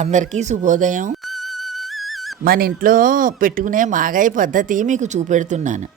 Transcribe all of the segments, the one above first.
అందరికీ శుభోదయం. మన ఇంట్లో పెట్టుకునే మాగాయి పద్ధతి మీకు చూపెడుతున్నాను.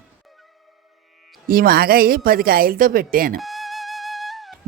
ఈ మాగాయి 10 కాయలతో పెట్టాను.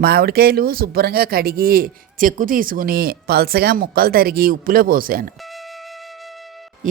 మామిడికాయలు శుభ్రంగా కడిగి చెక్కు తీసుకుని పలసగా ముక్కలు తరిగి ఉప్పులో పోసాను.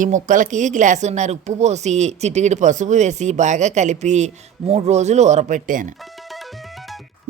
ఈ ముక్కలకి గ్లాసున్నర ఉప్పు పోసి చిటికెడు పసుపు వేసి బాగా కలిపి 3 రోజులు ఊరపెట్టాను.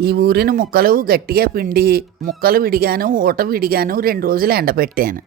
ఈ ఊరిన ముక్కలు గట్టిగా పిండి ముక్కలు విడిగాను ఊట విడిగాను 2 రోజులు ఎండపెట్టాను.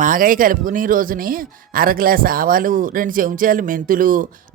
మాగాయ కలుపుకునే రోజుని 1/2 గ్లాసు ఆవాలు 2 చెంచాలు మెంతులు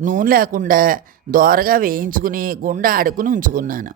నూనె లేకుండా దోరగా వేయించుకుని గుండ ఆడుకుని ఉంచుకున్నాను.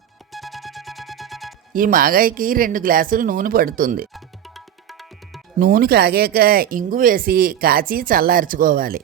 ఈ మాగాయకి 2 గ్లాసులు నూనె పడుతుంది. నూనె కాగాక ఇంగు వేసి కాచి చల్లార్చుకోవాలి.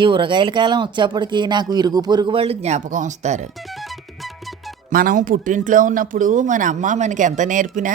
ఈ ఊరగాయల కాలం వచ్చేప్పటికి నాకు ఇరుగు పొరుగు వాళ్ళు జ్ఞాపకం వస్తారు. మనం పుట్టింట్లో ఉన్నప్పుడు మన అమ్మ మనకి ఎంత నేర్పినా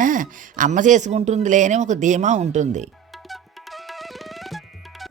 అమ్మ చేసుకుంటుందిలే అని ఒక ధీమా ఉంటుంది.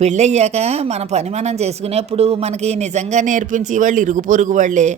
పెళ్ళయ్యాక మన పని మనం చేసుకునేప్పుడు మనకి నిజంగా నేర్పించి వాళ్ళు ఇరుగు పొరుగు వాళ్ళే.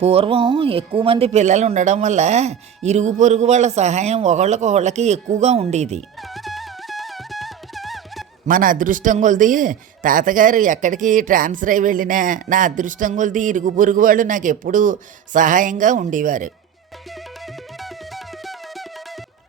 పూర్వం ఎక్కువ మంది పిల్లలు ఉండడం వల్ల ఇరుగు పొరుగు వాళ్ళ సహాయం ఒకళ్ళకొకళ్ళకి ఎక్కువగా ఉండేది. మన అదృష్టం కొలది తాతగారు ఎక్కడికి ట్రాన్స్ఫర్ అయి వెళ్ళినా నా అదృష్టం కొలది ఇరుగు పొరుగు వాళ్ళు నాకు ఎప్పుడూ సహాయంగా ఉండేవారు.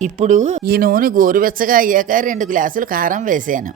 ఇప్పుడు ఈ నూనె గోరువెచ్చగా అయ్యాక 2 గ్లాసులు కారం వేసాను.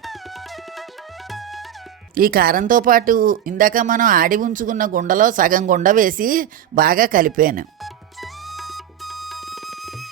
ఈ కారంతో పాటు ఇందాక మనం ఆడి ఉంచుకున్న గుండలో సగం గుండ వేసి బాగా కలిపాను.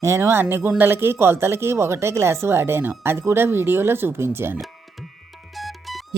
నేను అన్ని గుండలకి కొలతలకి 1 గ్లాసు వాడాను. అది కూడా వీడియోలో చూపించాను.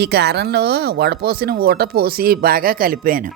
ఈ కారంలో వడపోసిన ఊట పోసి బాగా కలిపాను.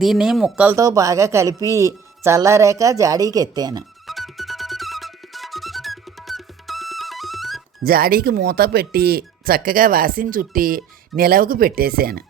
దీన్ని ముక్కలతో బాగా కలిపి చల్లారాక జాడీకి ఎత్తాను. జాడీకి మూత పెట్టి చక్కగా వాసిని చుట్టి నిలవకు పెట్టేశాను.